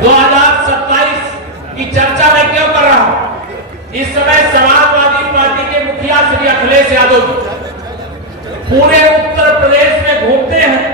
2027 की चर्चा मैं क्यों कर रहा हूं? इस समय समाजवादी पार्टी के मुखिया श्री अखिलेश यादव पूरे उत्तर प्रदेश में घूमते हैं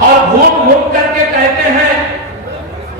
और घूम घूम करके कहते हैं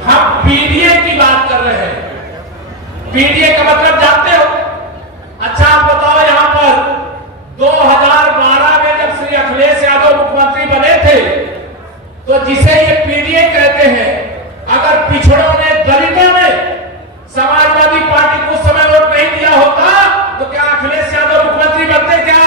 हम पीडीए की बात कर रहे हैं। पीडीए का मतलब जानते हो? अच्छा आप बताओ, यहां पर 2012 में जब श्री अखिलेश यादव मुख्यमंत्री बने थे तो जिसे ये पीडीए कहते हैं, अगर पिछड़ों ने, दलितों ने समाजवादी पार्टी को उस समय वोट नहीं दिया होता तो क्या अखिलेश यादव मुख्यमंत्री बनते? क्या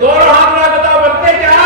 दोनों हाथ में बताओ, बनते क्या?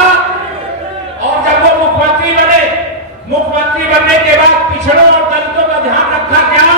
और जब वो मुख्यमंत्री बने, मुख्यमंत्री बनने के बाद पिछड़ों और दलितों का ध्यान रखा क्या?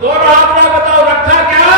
दोनों हाथ में बताओ, रखा क्या?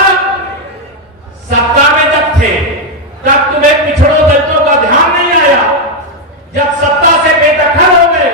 सत्ता में जब थे तब तुम्हें पिछड़ों दलितों का ध्यान नहीं आया। जब सत्ता से बेदखल हो गए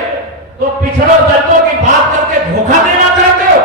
तो पिछड़ों दलितों की बात करके धोखा देना चाहते हो?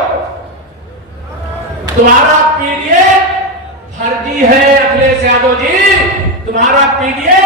तुम्हारा पीडीए फर्जी है अखिलेश यादव जी। तुम्हारा पीडीए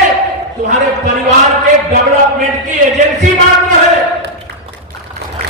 तुम्हारे परिवार के डेवलपमेंट की एजेंसी मात्र है।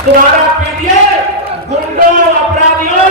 तुम्हारा पीडीए गुंडों, अपराधियों,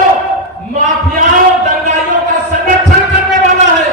माफियाओं, दंगाइयों का संरक्षण करने वाला है।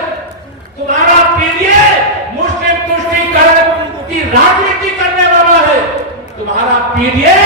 तुम्हारा पीडीए मुस्लिम तुष्टीकरण की राजनीति करने वाला है। तुम्हारा पीडीए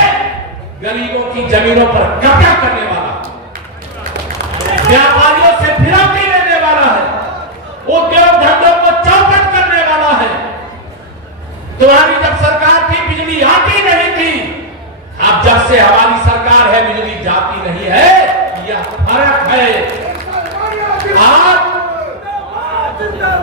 गरीबों की जमीनों पर कब्जा करने वाला, व्यापारियों से फिरौती लेने वाला है, उद्योग धंधों को चौपट करने वाला है। तुम्हारी जब सरकार थी बिजली आती नहीं थी, अब जब से हमारी सरकार है बिजली जाती नहीं है। यह फर्क है।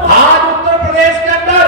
आज उत्तर प्रदेश के अंदर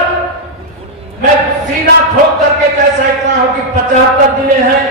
मैं सीधा ठोक करके कह सकता हूं कि 75 जिले हैं।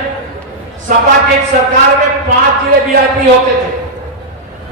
सपा की सरकार में 5 जिले वीआईपी होते थे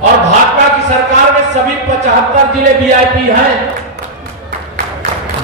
और भाजपा की सरकार में सभी 75 जिले वीआईपी हैं।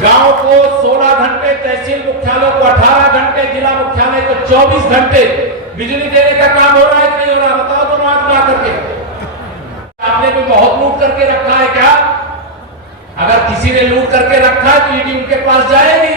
गांव को 16 घंटे, तहसील मुख्यालय को 18 घंटे, जिला मुख्यालय को 24 घंटे बिजली देने का काम हो रहा है कि नहीं हो रहा? बताओ दोनों हाथ मिला करके। आपने भी बहुत लूट करके रखा है क्या? अगर किसी ने लूट करके रखा है तो ईडी उनके पास जाएगी।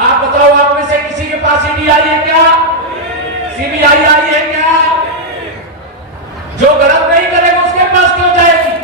आप बताओ, आप में से किसी के पास ईडी आई है क्या? सीबीआई आई है क्या? जो गलत नहीं करेगा उसके पास क्यों जाएगी?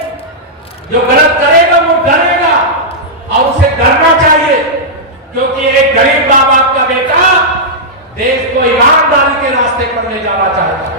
जो गलत करेगा वो डरेगा और उसे डरना चाहिए, क्योंकि एक गरीब मां बाप का बेटा देश को ईमानदारी के रास्ते पर ले जाना चाहता है।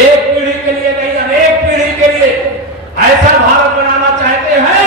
एक पीढ़ी के लिए नहीं, अनेक पीढ़ी के लिए ऐसा भारत बनाना चाहते हैं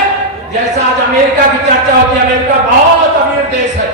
जैसा आज अमेरिका की चर्चा होती है। अमेरिका बहुत अमीर देश है।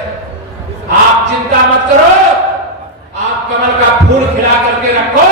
आप चिंता मत करो, आप कमल का फूल खिला करके रखो,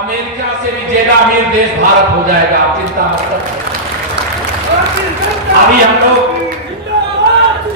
अमेरिका से भी ज्यादा अमीर देश भारत हो जाएगा। आप चिंता मत करो। अभी हम लोग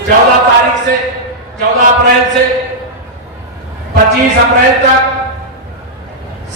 14 तारीख से 14 अप्रैल से 25 अप्रैल तक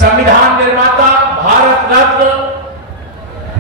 संविधान निर्माता भारत रत्न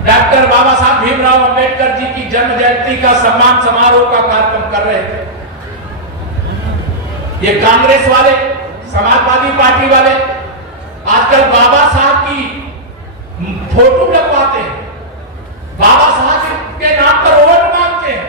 डॉक्टर बाबा साहब भीमराव अंबेडकर जी की जन्म जयंती का सम्मान समारोह का कार्यक्रम कर रहे थे। ये कांग्रेस वाले, समाजवादी पार्टी वाले आजकल बाबा साहब की फोटो लगवाते हैं, बाबा साहब के नाम पर वोट मांगते हैं।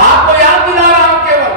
आपको याद दिला रहा हूं, केवल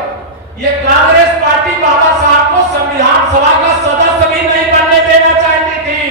ये कांग्रेस पार्टी बाबा साहब को संविधान सभा का सदस्य भी नहीं बनने देना चाहती थी।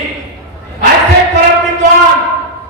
ऐसे परम विद्वान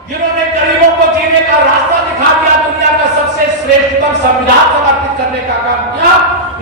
जिन्होंने गरीबों को जीने का रास्ता दिखा दिया, दुनिया का सबसे श्रेष्ठतम संविधान समर्पित करने का काम किया,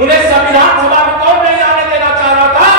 उन्हें संविधान सभा में कौन नहीं आने देना चाह रहा था?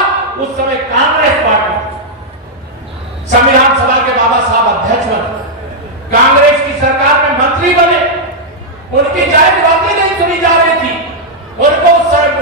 उस समय कांग्रेस पार्टी। संविधान सभा के बाबा साहब अध्यक्ष बने, कांग्रेस की सरकार में मंत्री बने, उनकी जायज बातें नहीं सुनी जा रही थी। उनको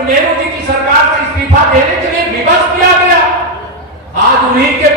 नेहरू जी की सरकार से इस्तीफा देने के लिए विवश किया गया। आज उन्हीं के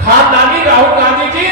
खानदानी राहुल गांधी जी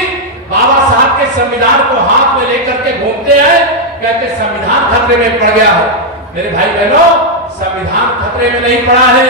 बाबा साहब के संविधान को हाथ में लेकर के घूमते हैं, कहते संविधान खतरे में पड़ गया है। मेरे भाई बहनों, संविधान खतरे में नहीं पड़ा है,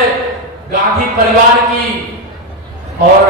गांधी परिवार की और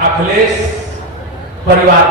अखिलेश परिवार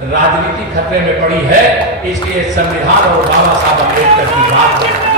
की राजनीति खतरे में पड़ी है। इसलिए संविधान और बाबा साहब अम्बेडकर की बात है।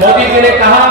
मोदी जी ने कहा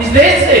इस देश से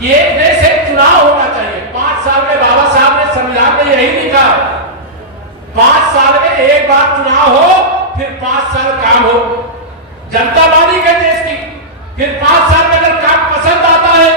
कि एक देश एक चुनाव होना चाहिए। 5 साल में बाबा साहब ने संविधान में यही लिखा, 5 साल में एक बार चुनाव हो, फिर 5 साल काम हो। जनता मानेगी देश की। फिर 5 साल में अगर काम पसंद आता है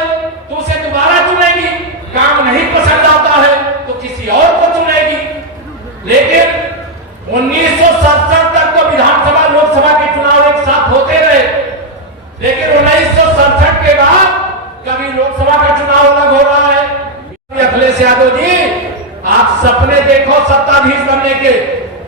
तो उसे दोबारा चुनेगी, काम नहीं पसंद आता है तो किसी और को चुनेगी। लेकिन 1967 तक तो विधानसभा लोकसभा के चुनाव एक साथ होते रहे, लेकिन 1967 के बाद कभी लोकसभा का चुनाव अलग हो रहा है। अखिलेश यादव जी, आप सपने देखो सत्ताधीश बनने के,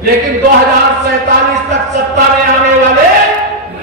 लेकिन 2047 तक सत्ता में आने वाले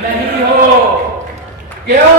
नहीं हो। क्यों?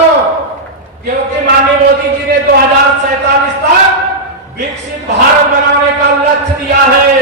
क्योंकि माननीय मोदी जी ने 2047 तक विकसित भारत बनाने का लक्ष्य दिया है,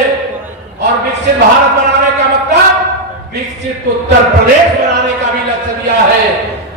और विकसित भारत बनाने का मतलब विकसित उत्तर प्रदेश बनाने का भी लक्ष्य दिया है।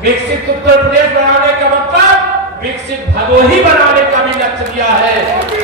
विकसित उत्तर प्रदेश बनाने का मतलब विकसित भदोही बनाने का भी लक्ष्य दिया है।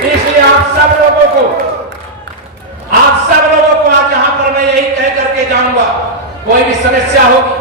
इसलिए आप सब लोगों को आज यहां पर मैं यही कह करके जाऊंगा, कोई भी समस्या होगी,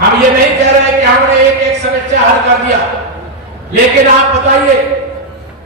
हम ये नहीं कह रहे कि हमने एक एक समस्या हल कर दिया, लेकिन आप बताइए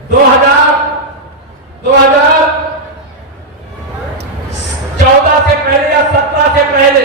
2014 से पहले या 17 से पहले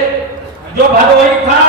जो भदोही था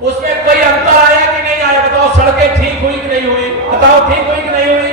उसमें कोई अंतर आया कि नहीं आया? बताओ, सड़कें ठीक हुई कि नहीं हुई? बताओ, ठीक हुई कि नहीं हुई?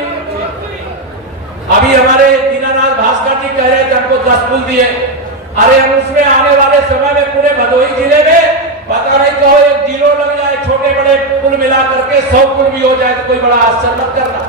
अभी हमारे दीनानाथ भास्कर जी कह रहे थे हमको 10 पुल दिए। अरे हम उसमें आने वाले समय में पूरे भदोही जिले में पता नहीं कहो एक जिलो लग जाए, छोटे बड़े पुल मिला करके 100 पुल भी हो जाए तो कोई बड़ा आश्चर्य मत करना।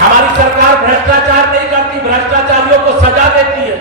हमारी सरकार भ्रष्टाचार नहीं करती, भ्रष्टाचारियों को सजा देती है।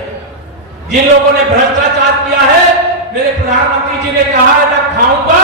जिन लोगों ने भ्रष्टाचार किया है, मेरे प्रधानमंत्री जी ने कहा है न खाऊंगा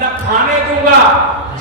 न खाने दूंगा।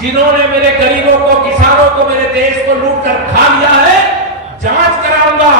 जिन्होंने मेरे गरीबों को, किसानों को, मेरे देश को लूट कर खा लिया है, जांच कराऊंगा।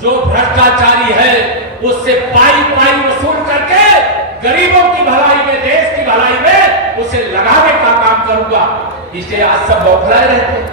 जो भ्रष्टाचारी है उससे पाई पाई वसूल करके गरीबों की भलाई में, देश की भलाई में उसे लगाने का काम करूंगा। इसलिए आज सब बौखलाए रहते हैं।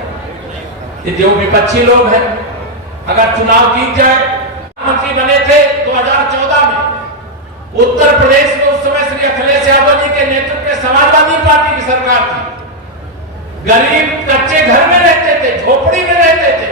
ये जो विपक्षी लोग हैं, अगर चुनाव जीत जाए, प्रधानमंत्री बने थे 2014 में, उत्तर प्रदेश में उस समय श्री अखिलेश यादव जी के नेतृत्व में समाजवादी पार्टी की सरकार थी। गरीब कच्चे घर में रहते थे, झोपड़ी में रहते थे।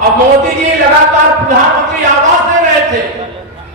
अब मोदी जी लगातार प्रधानमंत्री आवास दे रहे थे,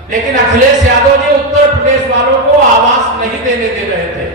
लेकिन अखिलेश यादव जी उत्तर प्रदेश वालों को आवास नहीं देने दे रहे थे।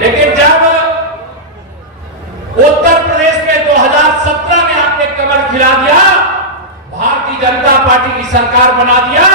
लेकिन जब उत्तर प्रदेश में 2017 में आपने कमर खिला दिया, भारतीय जनता पार्टी की सरकार बना दिया,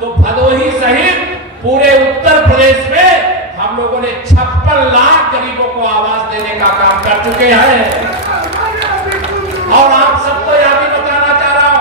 तो भदोही सहित पूरे उत्तर प्रदेश में हम लोगों ने 56 लाख गरीबों को आवास देने का काम कर चुके हैं। और आप सबको यह भी बताना चाह रहा हूं,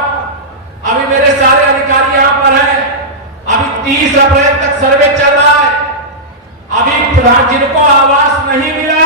अभी मेरे सारे अधिकारी यहां पर हैं, अभी 30 अप्रैल तक सर्वे चल रहा है। अभी जिनको आवास नहीं मिला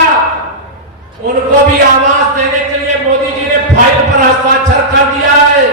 उनको भी आवास देने के लिए मोदी जी ने फाइल पर हस्ताक्षर कर दिया है।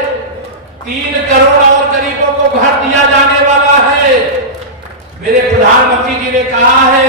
3 करोड़ और गरीबों को घर दिया जाने वाला है। मेरे प्रधानमंत्री जी ने कहा है,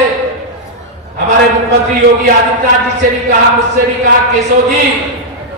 हमारे मुख्यमंत्री योगी आदित्यनाथ जी से भी कहा, मुझसे भी कहा, केशव जी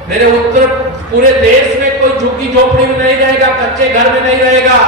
मेरे उत्तर पूरे देश में कोई झुग्गी झोपड़ी में नहीं रहेगा, कच्चे घर में नहीं रहेगा,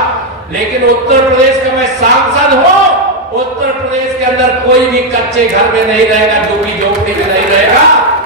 लेकिन उत्तर प्रदेश का मैं सांसद हूं, उत्तर प्रदेश के अंदर कोई भी कच्चे घर में नहीं रहेगा, झुग्गी झोपड़ी में नहीं रहेगा।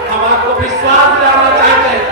हम आपको विश्वास दिलाना चाहते हैं।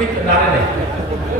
जितने नारे नहीं,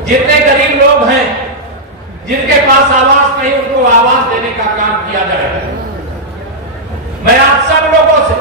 जितने गरीब लोग हैं जिनके पास आवास नहीं, उनको आवास देने का काम किया जाए। मैं आप सब लोगों से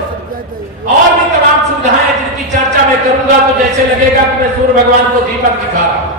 और भी तमाम सुविधाएं जिनकी चर्चा मैं करूंगा तो जैसे लगेगा कि मैं सूर्य भगवान को दीपक दिखा रहा हूं।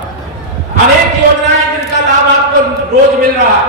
अनेक योजनाएं जिनका लाभ आपको रोज मिल रहा है,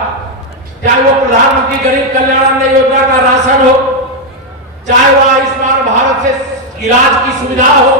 चाहे वो प्रधानमंत्री गरीब कल्याण अन्न योजना का राशन हो, चाहे वो आयुष्मान भारत से इलाज की सुविधा हो,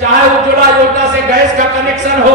चाहे उज्ज्वला योजना से गैस का कनेक्शन हो,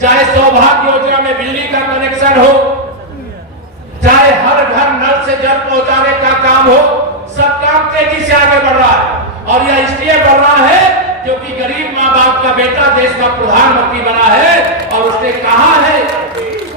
चाहे सौभाग्य योजना में बिजली का कनेक्शन हो, चाहे हर घर नल से जल पहुंचाने का काम हो, सब काम तेजी से आगे बढ़ रहा है। और यह इसलिए बढ़ रहा है क्योंकि गरीब माँ बाप का बेटा देश का प्रधानमंत्री बना है, और उसने कहा है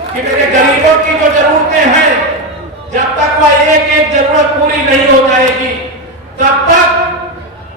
कि मेरे गरीबों की जो जरूरतें हैं, जब तक वह एक एक जरूरत पूरी नहीं हो जाएगी, तब तक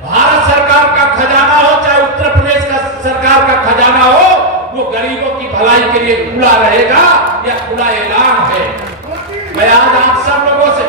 भारत सरकार का खजाना हो, चाहे उत्तर प्रदेश का सरकार का खजाना हो, वो गरीबों की भलाई के लिए खुला रहेगा। यह खुला ऐलान है। मैं आज आप सब लोगों से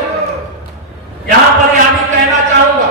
यहां पर यह भी कहना चाहूंगा,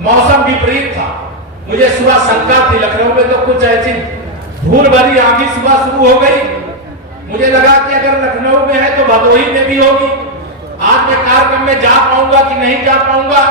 मौसम विपरीत था, मुझे सुबह शंका थी, लखनऊ में तो कुछ ऐसी धूल भरी आंधी सुबह शुरू हो गई। मुझे लगा कि अगर लखनऊ में है तो भदोही में भी होगी। आज मैं कार्यक्रम में जा पाऊंगा कि नहीं जा पाऊंगा,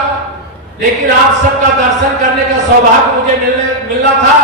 लेकिन आप सबका दर्शन करने का सौभाग्य मुझे मिलना था,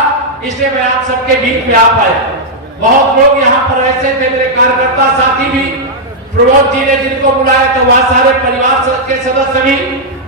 इसलिए मैं आप सबके बीच में आ पाया। बहुत लोग यहाँ पर ऐसे थे, मेरे कार्यकर्ता साथी भी, प्रमोद जी ने जिनको बुलाया तो वह सारे परिवार के सदस्य भी,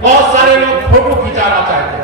बहुत सारे लोग फोटो खिंचाना चाहते हैं।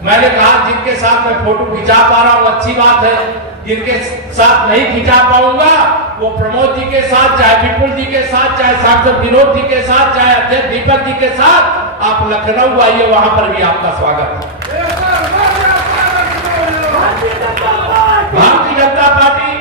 मैंने कहा जिनके साथ मैं फोटो खिंचा पा रहा हूँ अच्छी बात है, जिनके साथ नहीं खिंचा पाऊंगा वो प्रमोद जी के साथ, चाहे विपुल जी के साथ, चाहे सांसद विनोद जी के साथ, चाहे अध्यक्ष दीपक जी के साथ आप लखनऊ आइए, वहां पर भी आपका स्वागत है। भारतीय जनता पार्टी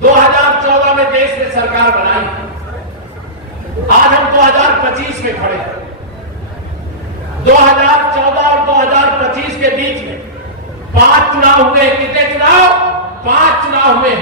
2014 में देश में सरकार बनाई, आज हम 2025 में खड़े हैं। 2014 और 2025 के बीच में 5 चुनाव हुए। कितने चुनाव? 5 चुनाव हुए।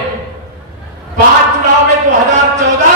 5 चुनाव में 2014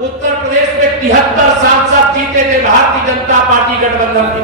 उत्तर प्रदेश में 73 सांसद जीते थे भारतीय जनता पार्टी गठबंधन के,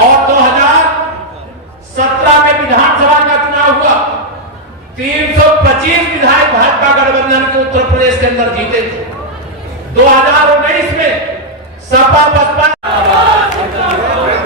और 2017 में विधानसभा का चुनाव हुआ, 325 विधायक भाजपा गठबंधन के उत्तर प्रदेश के अंदर जीते थे। 2019 में सपा बसपा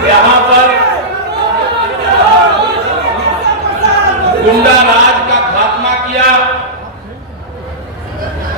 यहाँ पर गुंडा राज का खात्मा किया,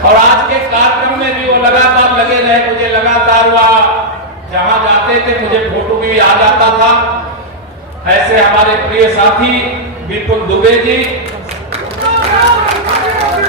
और आज के कार्यक्रम में भी वो लगातार लगे रहे। मुझे लगातार वह जहां जाते थे मुझे फोटो भी आ जाता था। ऐसे हमारे प्रिय साथी विपुल दुबे जी,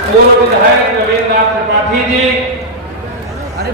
पूर्व विधायक रविन्द्रनाथ त्रिपाठी जी,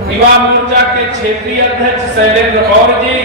युवा मोर्चा के क्षेत्रीय अध्यक्ष शैलेंद्र गौर जी,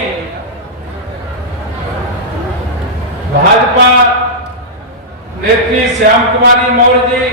भाजपा नेत्री श्याम कुमारी मौर्य जी,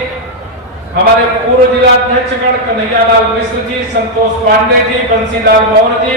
हमारे पूर्व जिला अध्यक्षगण कन्हैयालाल मिश्र जी, संतोष पांडे जी, बंसीलाल मौर्य जी,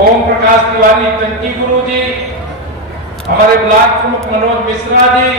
ओम प्रकाश तिवारी टंकी गुरु जी, हमारे ब्लॉक प्रमुख मनोज मिश्रा जी,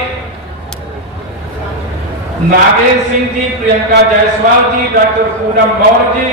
नागेंद्र सिंह जी, प्रियंका जायसवाल जी, डॉक्टर पूनम मौर्य जी,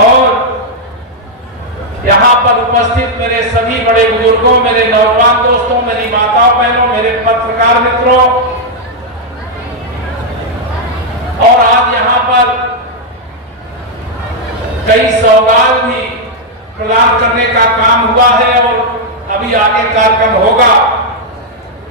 और यहाँ पर उपस्थित मेरे सभी बड़े बुजुर्गों, मेरे नौजवान दोस्तों, मेरी माताओं बहनों, मेरे पत्रकार मित्रों, और आज यहाँ पर कई सौगात भी प्रदान करने का काम हुआ है और अभी आगे कार्यक्रम होगा।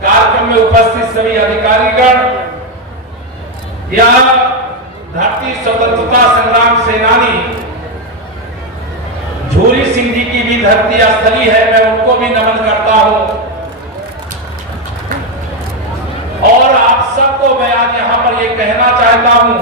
कार्यक्रम में उपस्थित सभी अधिकारीगण, यह धरती स्वतंत्रता संग्राम सेनानी झूरी सिंह जी की भी धरती स्थली है, मैं उनको भी नमन करता हूं। और आप सबको मैं आज यहां पर ये कहना चाहता हूं,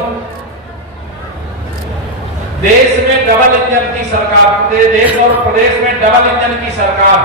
देश में डबल इंजन की सरकार, देश और प्रदेश में डबल इंजन की सरकार,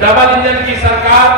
डबल इंजन की सरकार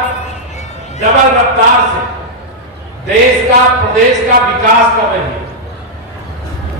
डबल रफ्तार से देश का, प्रदेश का विकास कर रही है।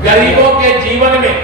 गरीबों के जीवन में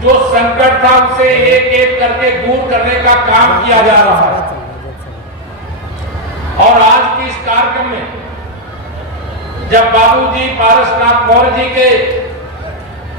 जो संकट था उसे एक एक करके दूर करने का काम किया जा रहा है। और आज की इस कार्यक्रम में जब बाबूजी पारसनाथ मौर्य जी के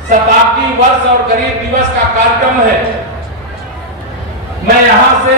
शताब्दी वर्ष और गरीब दिवस का कार्यक्रम है, मैं यहां से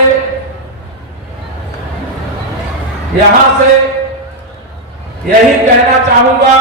यही कहना चाहूंगा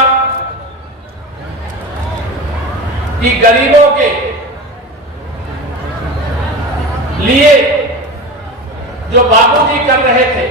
कि गरीबों के लिए जो बाबूजी कर रहे थे,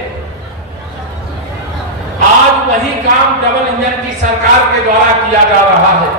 आज वही काम डबल इंजन की सरकार के द्वारा किया जा रहा है।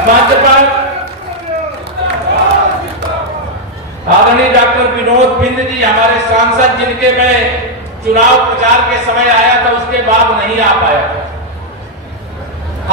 मंच पर आदरणीय डॉक्टर विनोद बिंद जी, हमारे सांसद, जिनके मैं चुनाव प्रचार के समय आया था, उसके बाद नहीं आ पाया,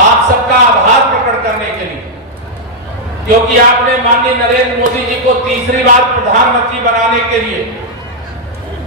आप सबका आभार प्रकट करने के लिए, क्योंकि आपने माननीय नरेंद्र मोदी जी को तीसरी बार प्रधानमंत्री बनाने के लिए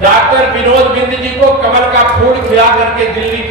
डॉक्टर विनोद बिंद जी को कमल का फूल खिला करके दिल्ली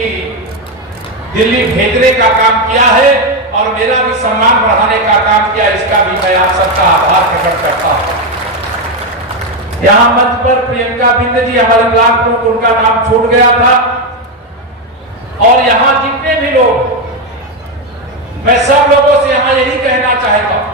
भेजने का काम किया है, और मेरा भी सम्मान बढ़ाने का काम किया। इसका भी मैं आप सबका आभार प्रकट करता हूं। यहाँ मंच पर प्रियंका बिंद जी, हमारे ब्लॉक प्रमुख, उनका नाम छूट गया था, और यहाँ जितने भी लोग, मैं सब लोगों से यहाँ यही कहना चाहता हूं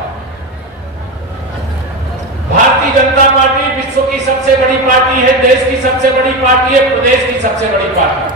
भारतीय जनता पार्टी विश्व की सबसे बड़ी पार्टी है, देश की सबसे बड़ी पार्टी है, प्रदेश की सबसे बड़ी पार्टी।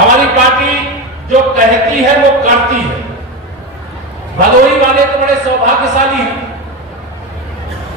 हमारी पार्टी जो कहती है वो करती है। भदोही वाले तो बड़े सौभाग्यशाली हैं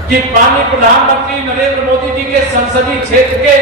कि माननीय प्रधानमंत्री नरेंद्र मोदी जी के संसदीय क्षेत्र के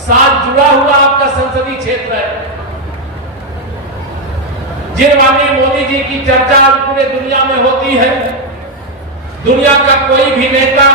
साथ जुड़ा हुआ आपका संसदीय क्षेत्र है। जिन माननीय मोदी जी की चर्चा आज पूरे दुनिया में होती है, दुनिया का कोई भी नेता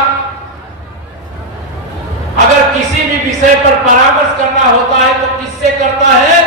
अगर किसी भी विषय पर परामर्श करना होता है तो किससे करता है?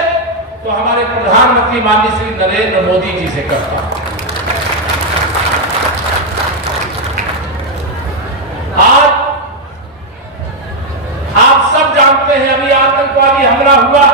तो हमारे प्रधानमंत्री माननीय श्री नरेंद्र मोदी जी से करता है। आज आप सब जानते हैं, अभी आतंकवादी हमला हुआ,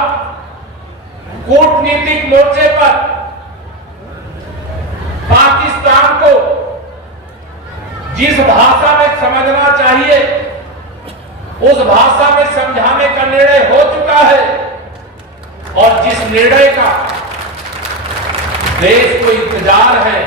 कूटनीतिक मोर्चे पर पाकिस्तान को जिस भाषा में समझना चाहिए उस भाषा में समझाने का निर्णय हो चुका है, और जिस निर्णय का देश को इंतजार है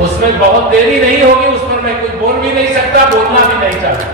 उसमें बहुत देरी नहीं होगी। उस पर मैं कुछ बोल भी नहीं सकता, बोलना भी नहीं चाहता,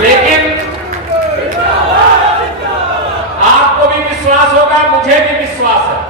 लेकिन आपको भी विश्वास होगा, मुझे भी विश्वास है,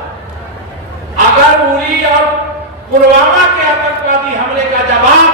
अगर उरी और पुलवामा के आतंकवादी हमले का जवाब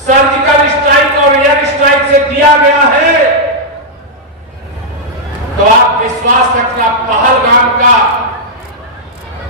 सर्जिकल स्ट्राइक और एयर स्ट्राइक से दिया गया है तो आप विश्वास रखना, पहलगाम का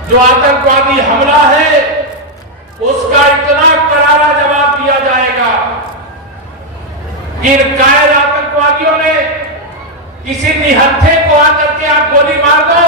जो आतंकवादी हमला है उसका इतना करारा जवाब दिया जाएगा कि इन कायर आतंकवादियों ने किसी निहत्थे को आकर के आप गोली मार दो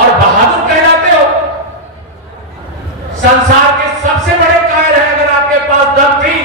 और बहादुर कहलाते हो। संसार के सबसे बड़े कायर हैं, अगर आपके पास दम थी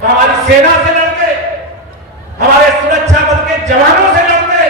तो हमारी सेना से लड़ते, हमारे सुरक्षा बल के जवानों से लड़ते।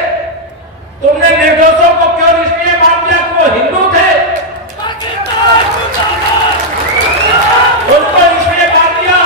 तुमने निर्दोषों को क्यों इसलिए मार दिया कि वो हिंदू थे? उनको इसलिए मार दिया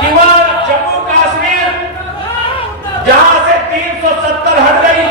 कि वह जम्मू कश्मीर जहां से 370 हट गई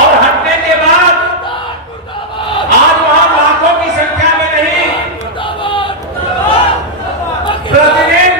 और हटने के बाद आज वहां लाखों की संख्या में नहीं, प्रतिदिन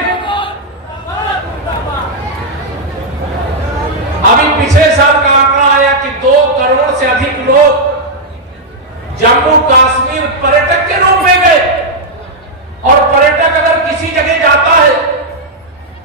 अभी पिछले साल का आंकड़ा आया कि 2 करोड़ से अधिक लोग जम्मू कश्मीर पर्यटक के रूप में गए। और पर्यटक अगर किसी जगह जाता है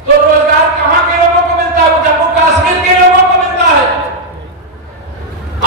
तो रोजगार कहां के लोगों को मिलता है? वो जम्मू कश्मीर के लोगों को मिलता है।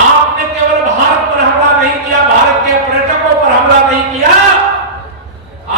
आपने केवल भारत पर हमला नहीं किया, भारत के पर्यटकों पर हमला नहीं किया,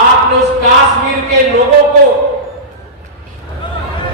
आपने उस कश्मीर के लोगों को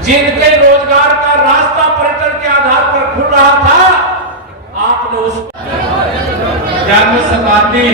जिनके रोजगार का रास्ता पर्यटन के आधार पर खुल रहा था, आपने उस जन्म शताब्दी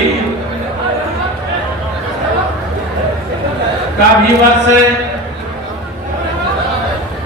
का भी वर्ष है।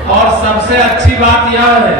और सबसे अच्छी बात यह है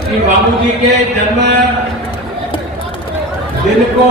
कि बाबू जी के जन्म दिन को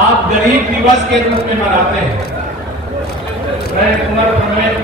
आप गरीब दिवस के रूप में मनाते हैं। मैं कुंवर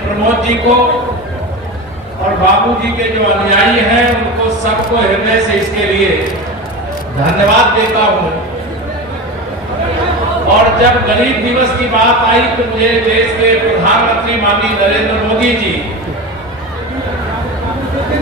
प्रमोद जी को और बाबू जी के जो अनुयायी हैं उनको सबको हृदय से इसके लिए धन्यवाद देता हूं। और जब गरीब दिवस की बात आई तो मुझे देश के प्रधानमंत्री माननीय नरेंद्र मोदी जी,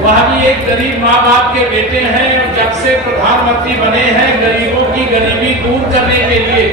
वह भी एक गरीब माँ बाप के बेटे हैं, जब से प्रधानमंत्री बने हैं गरीबों की गरीबी दूर करने के लिए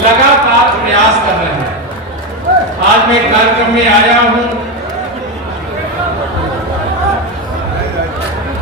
लगातार प्रयास कर रहे हैं। आज मैं कार्यक्रम में आया हूं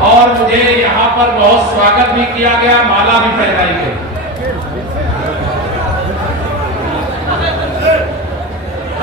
और मुझे यहाँ पर बहुत स्वागत भी किया गया, माला भी पहनाई गई।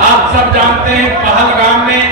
आप सब जानते हैं पहलगाम में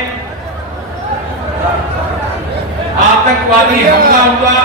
आतंकवादी हमला हुआ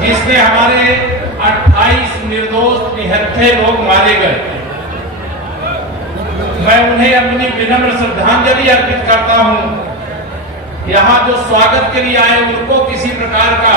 जिसमें हमारे 28 निर्दोष निहत्थे लोग मारे गए। मैं उन्हें अपनी विनम्र श्रद्धांजलि अर्पित करता हूं। यहाँ जो स्वागत के लिए आए उनको किसी प्रकार का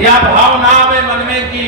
या भावना में मन में कि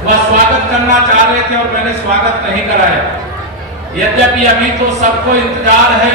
वह स्वागत करना चाह रहे थे और मैंने स्वागत नहीं कराया। यद्यपि अभी तो सबको इंतजार है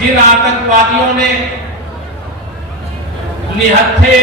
जिन आतंकवादियों ने निहत्थे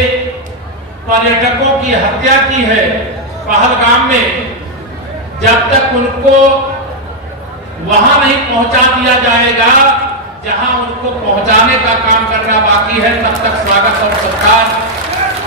पर्यटकों की हत्या की है पहलगाम में, जब तक उनको वहां नहीं पहुंचा दिया जाएगा जहां उनको पहुंचाने का काम करना बाकी है, तब तक स्वागत और सत्कार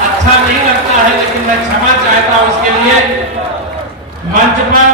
अच्छा नहीं लगता है। लेकिन मैं क्षमा चाहता हूं इसके लिए। मंच पर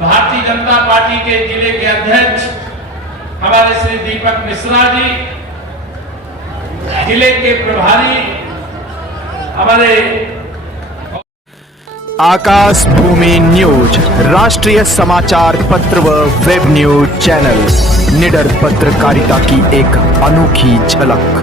भारतीय जनता पार्टी के जिले के अध्यक्ष हमारे श्री दीपक मिश्रा जी, जिले के प्रभारी हमारे आकाश भूमि न्यूज राष्ट्रीय समाचार पत्र व वेब न्यूज चैनल, निडर पत्रकारिता की एक अनोखी झलक।